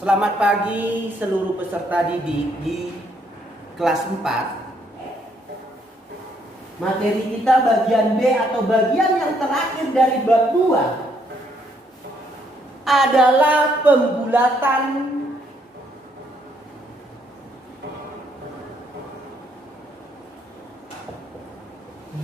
Selamat pagi seluruh peserta didik di kelas 4. Materi kita bagian B atau bagian yang terakhir dari bab 2 adalah pembulatan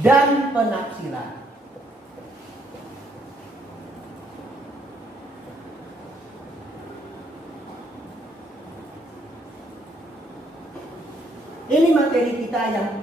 dan penafsiran. Ini materi kita yang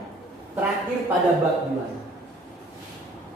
terakhir pada bab 2.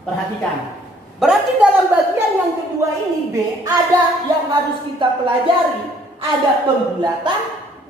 Perhatikan. Berarti dalam bagian yang kedua ini B ada yang harus kita pelajari. Ada pembulatan,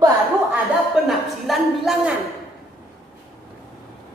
baru ada penafsiran bilangan.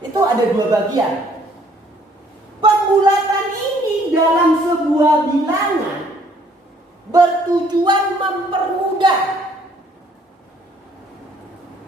Itu ada 2 bagian. Pembulatan ini dalam sebuah bilangan bertujuan mempermudah.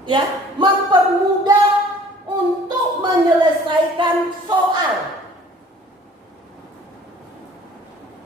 Ya, mempermudah untuk menyelesaikan soal.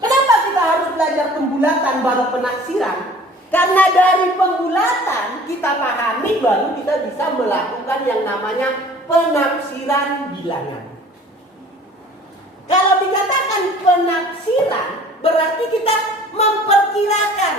Kenapa kita harus belajar pembulatan baru penafsiran? Karena dari pembulatan kita pahami baru kita bisa melakukan yang namanya penafsiran bilangan. Kalau dikatakan penafsiran berarti kita memperkirakan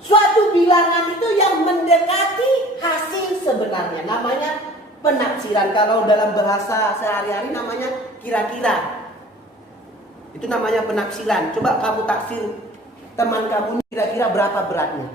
suatu bilangan itu yang mendekati hasil sebenarnya. Namanya penafsiran. Kalau dalam bahasa sehari-hari namanya kira-kira. Itu namanya penafsiran. Coba kamu taksir teman kamu kira-kira berapa beratnya.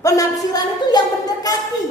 Penafsiran itu yang mendekati.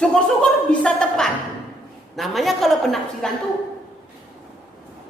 Syukur-syukur bisa tepat. Namanya kalau penafsiran itu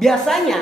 biasanya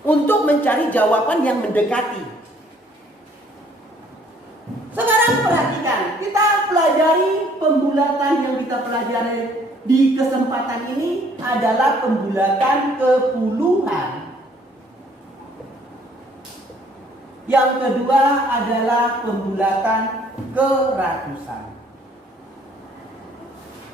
untuk mencari jawaban yang mendekati. Sekarang perhatikan, kita pelajari pembulatan yang kita pelajari di kesempatan ini adalah pembulatan kepuluhan. Yang kedua adalah pembulatan keratusan.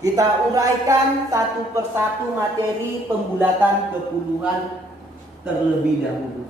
Kita uraikan satu persatu materi pembulatan kepuluhan terlebih dahulu.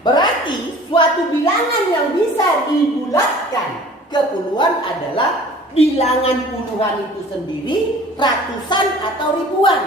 Berarti suatu bilangan yang bisa dibulatkan kepuluhan adalah bilangan puluhan itu sendiri, ratusan atau ribuan.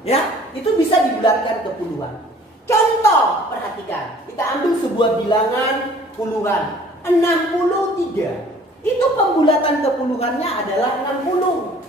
Ya, itu bisa dibulatkan ke puluhan. Contoh, perhatikan. Kita ambil sebuah bilangan puluhan, 63. Itu pembulatan kepuluhannya adalah 60.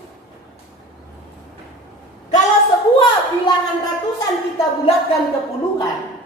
Kalau sebuah bilangan ratusan kita bulatkan ke puluhan,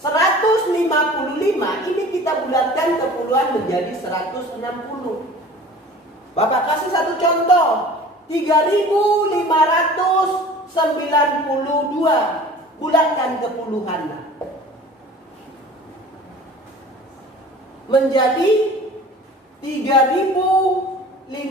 155 ini kita bulatkan ke puluhan menjadi 160. Bapak kasih satu contoh, 3592 bulatkan ke puluhan menjadi 3590.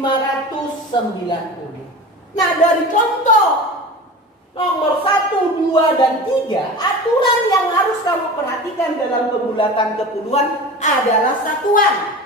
Nah, dari contoh nomor 1, 2, dan 3, aturan yang harus kamu perhatikan dalam pembulatan kepuluhan adalah satuan.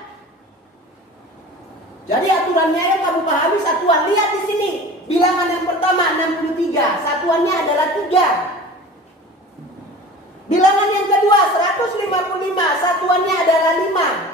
Jadi aturannya yang kamu pahami satuan. Lihat di sini, bilangan yang pertama 63, satuannya adalah 3. Bilangan yang kedua 155, satuannya adalah 5.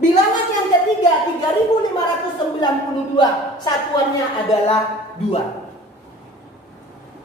Bilangan yang ketiga 3592, satuannya adalah 2.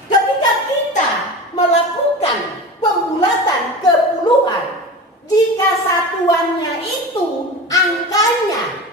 Ketika kita melakukan pembulatan kepuluhan, jika satuannya itu angkanya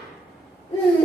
0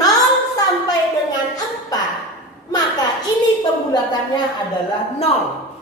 sampai dengan 4, maka ini pembulatannya adalah 0.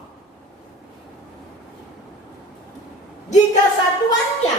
Jika satuannya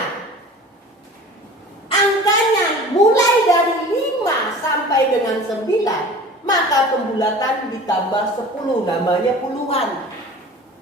angkanya mulai dari 5 sampai dengan 9, maka pembulatan ditambah 10, namanya puluhan.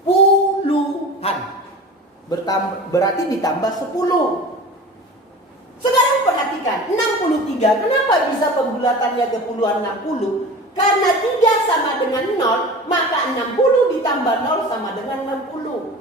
Puluhan. Berarti ditambah 10. Sekarang perhatikan, 63. Kenapa bisa pembulatannya ke puluhan 60? Karena 3 sama dengan 0, maka 60 ditambah 0 sama dengan 60.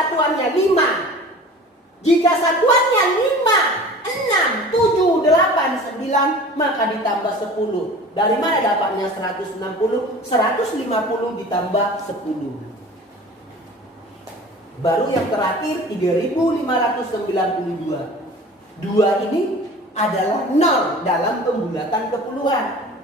satuannya 5. Jika satuannya 5, 6, 7, 8, 9, maka ditambah 10. Dari mana dapatnya 160? 150 ditambah 10. Baru yang terakhir 3592. 2 ini adalah 0 dalam pembulatan kepuluhan.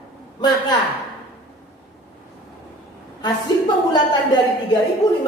Maka hasil pembulatan dari 3592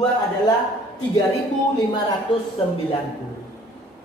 adalah 3590.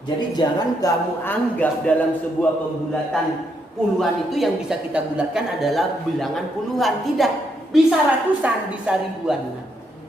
Jadi jangan kamu anggap dalam sebuah pembulatan puluhan itu yang bisa kita bulatkan adalah bilangan puluhan. Tidak, bisa ratusan, bisa ribuan.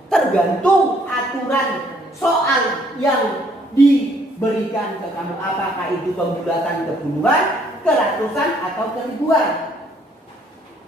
Tergantung aturan soal yang diberikan ke kamu. Apakah itu pembulatan ke puluhan, ke ratusan, atau ke ribuan.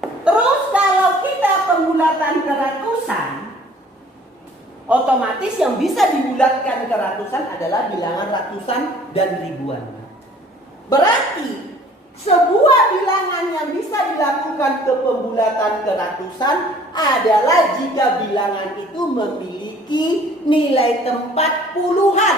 Terus kalau kita pembulatan ke ratusan, otomatis yang bisa dibulatkan ke ratusan adalah bilangan ratusan dan ribuan. Berarti sebuah bilangan yang bisa dilakukan ke pembulatan ke ratusan adalah jika bilangan itu memiliki nilai tempat puluhan.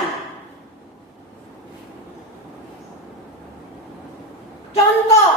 Contoh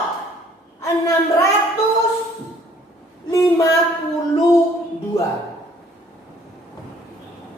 652.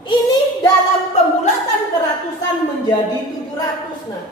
Ini dalam pembulatan ke ratusan menjadi 700. Nah,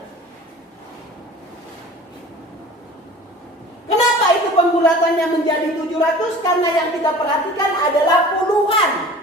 kenapa itu pembulatannya menjadi 700? Karena yang kita perhatikan adalah puluhan.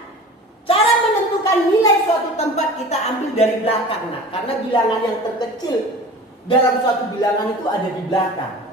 Cara menentukan nilai suatu tempat kita ambil dari belakang. Nah, karena bilangan yang terkecil dalam suatu bilangan itu ada di belakang.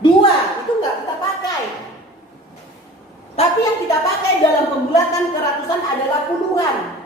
2 itu nggak kita pakai. Tapi yang kita pakai dalam pembulatan ke ratusan adalah puluhan.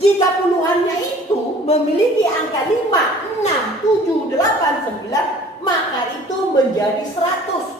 Jika puluhannya itu memiliki angka 5, 6, 7, 8, 9, maka itu menjadi 100.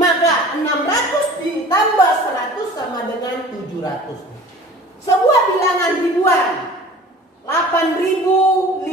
Maka 600 ditambah 100 sama dengan 700. Sebuah bilangan ribuan. 8.519.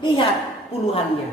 Lihat puluhannya.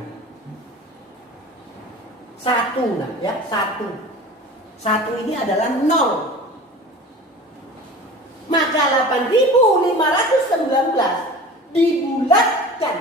1, nah ya, 1. 1 ini adalah 0. Maka 8.519 dibulatkan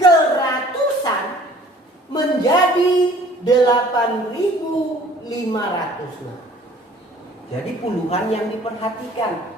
ke ratusan menjadi 8.500. Nah, jadi puluhan yang diperhatikan.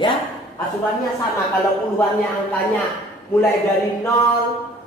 Ya, asurannya sama. Kalau puluhannya angkanya mulai dari 0,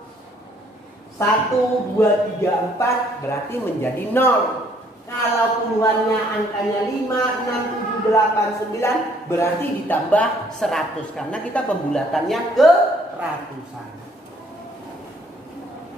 1, 2, 3, 4 berarti menjadi 0. Kalau puluhannya angkanya 5, 6, 7, 8, 9 berarti ditambah 100 karena kita pembulatannya ke ratusan.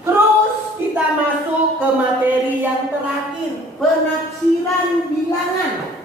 Terus kita masuk ke materi yang terakhir, penaksiran bilangan.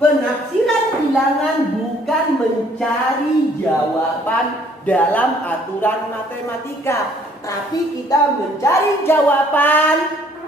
Penaksiran bilangan bukan mencari jawaban dalam aturan matematika, tapi kita mencari jawaban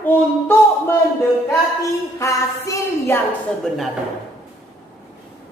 untuk mendekati hasil yang sebenarnya.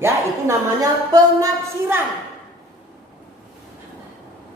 Ya, itu namanya penaksiran.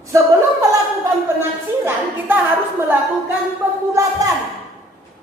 Sebelum melakukan penaksiran, kita harus melakukan pembulatan.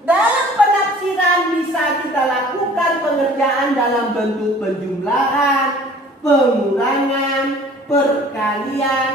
Dalam penaksiran bisa kita lakukan pengerjaan dalam bentuk penjumlahan, pengurangan, perkalian,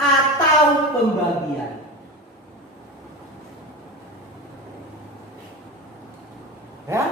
atau pembagian. Ya?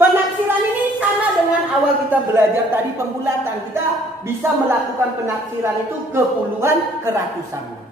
Penaksiran ini sama dengan awal kita belajar tadi pembulatan. Kita bisa melakukan penaksiran itu ke puluhan, ke ratusan.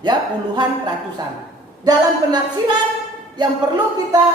Ya, puluhan, ratusan. Dalam penaksiran yang perlu kita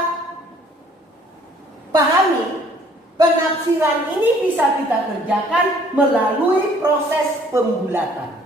pahami, penaksiran ini bisa kita kerjakan melalui proses pembulatan.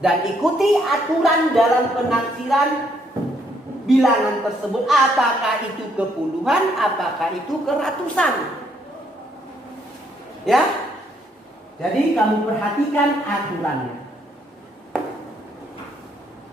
Dan ikuti aturan dalam penaksiran bilangan tersebut, apakah itu ke puluhan, apakah itu ke ratusan. Ya, jadi kamu perhatikan aturannya.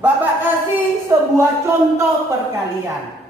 Bapak kasih sebuah contoh perkalian.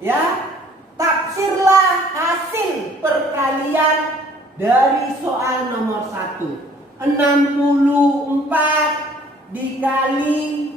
Ya, taksirlah hasil perkalian dari soal nomor 1. 64 dikali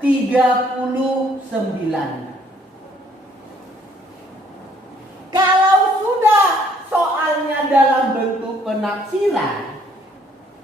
39. Kalau sudah soalnya dalam bentuk penafsiran,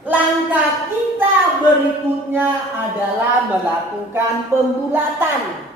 langkah kita berikutnya adalah melakukan pembulatan.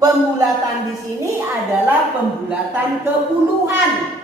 Pembulatan di sini adalah pembulatan kepuluhan.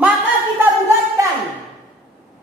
Maka kita bulatkan.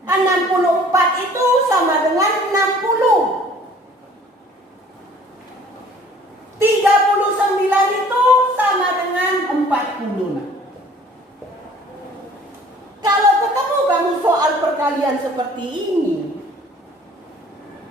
64 itu sama dengan 60. 39 itu sama dengan 40. Kalau ketemu kamu soal perkalian seperti ini,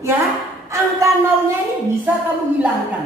ya, angka nolnya ini bisa kamu hilangkan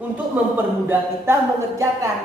untuk mempermudah kita mengerjakan.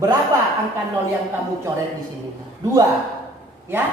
Berapa angka nol yang kamu coret di sini? 2, ya.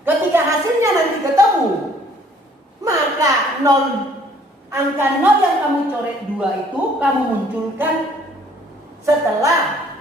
Ketika hasilnya nanti ketemu, maka angka nol yang kamu coret 2 itu kamu munculkan setelah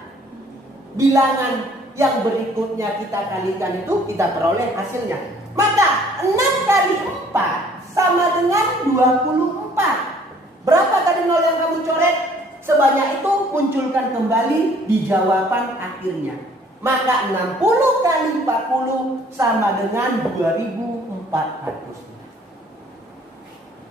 bilangan yang berikutnya kita kalikan itu, kita peroleh hasilnya. Maka 6 kali 4 sama dengan 24. Berapa tadi nol yang kamu coret? Sebanyak itu munculkan kembali di jawaban akhirnya. Maka 60 kali 40 sama dengan 2400.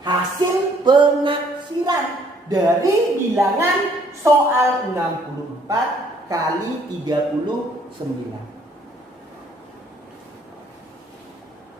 Hasil penaksiran dari bilangan soal 64 kali 39.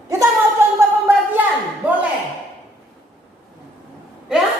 Kita mau contoh pembagian, boleh. Ya?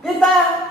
Kita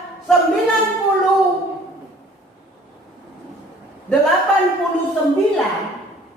89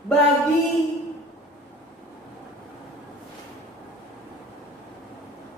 bagi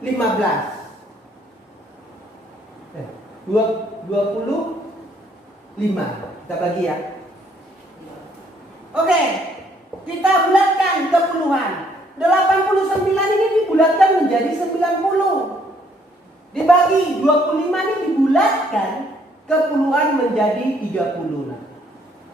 15. 25. Kita bagi ya. Oke. Kita bulatkan kepuluhan. 89 ini dibulatkan menjadi 90. Dibagi 25 ini dibulatkan kepuluhan menjadi 30.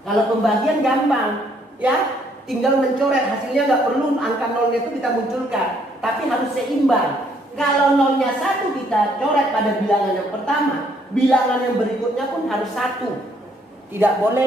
Kalau pembagian gampang, ya. Tinggal mencoret, hasilnya nggak perlu angka nolnya itu kita munculkan, tapi harus seimbang. Kalau nolnya 1 kita coret pada bilangan yang pertama, bilangan yang berikutnya pun harus 1. Tidak boleh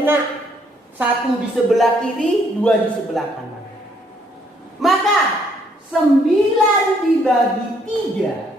1 di sebelah kiri, 2 di sebelah kanan. Maka 9 dibagi 3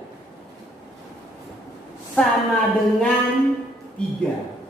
sama dengan 3.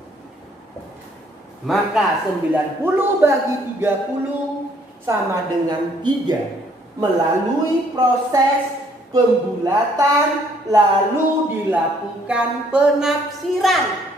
Maka 90 bagi 30 sama dengan 3. Melalui proses pembulatan lalu dilakukan penafsiran.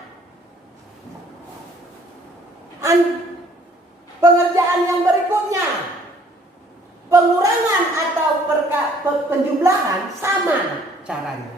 Pengerjaan yang berikutnya, pengurangan atau penjumlahan sama caranya.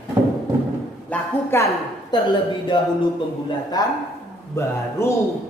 Lakukan terlebih dahulu pembulatan, baru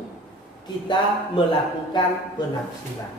kita melakukan penafsiran.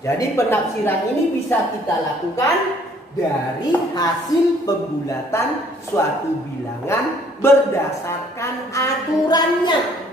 Jadi penafsiran ini bisa kita lakukan dari hasil pembulatan suatu bilangan berdasarkan aturannya.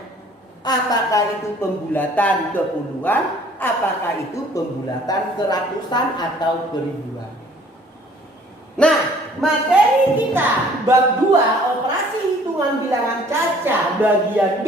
Apakah itu pembulatan kepuluhan, apakah itu pembulatan keratusan atau keribuan. Nah, materi kita bab 2 operasi hitungan bilangan caca bagian B,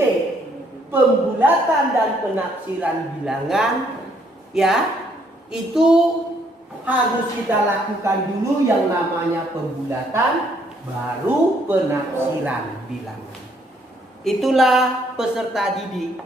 pembulatan dan penafsiran bilangan, ya, itu harus kita lakukan dulu yang namanya pembulatan, baru penafsiran bilangan. Itulah peserta didik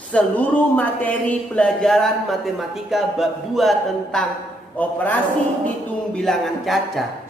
seluruh materi pelajaran matematika bab 2 tentang operasi hitung bilangan caca.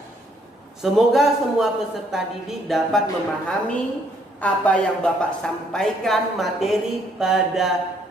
Semoga semua peserta didik dapat memahami apa yang Bapak sampaikan materi pada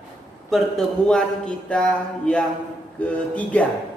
pertemuan kita yang ketiga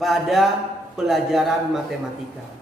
pada pelajaran matematika.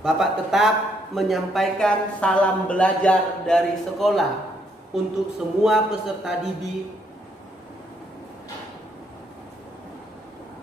Bapak tetap menyampaikan salam belajar dari sekolah untuk semua peserta didik.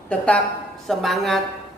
Tetap semangat,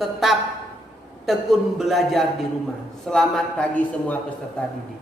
tetap tekun belajar di rumah. Selamat pagi semua peserta didik.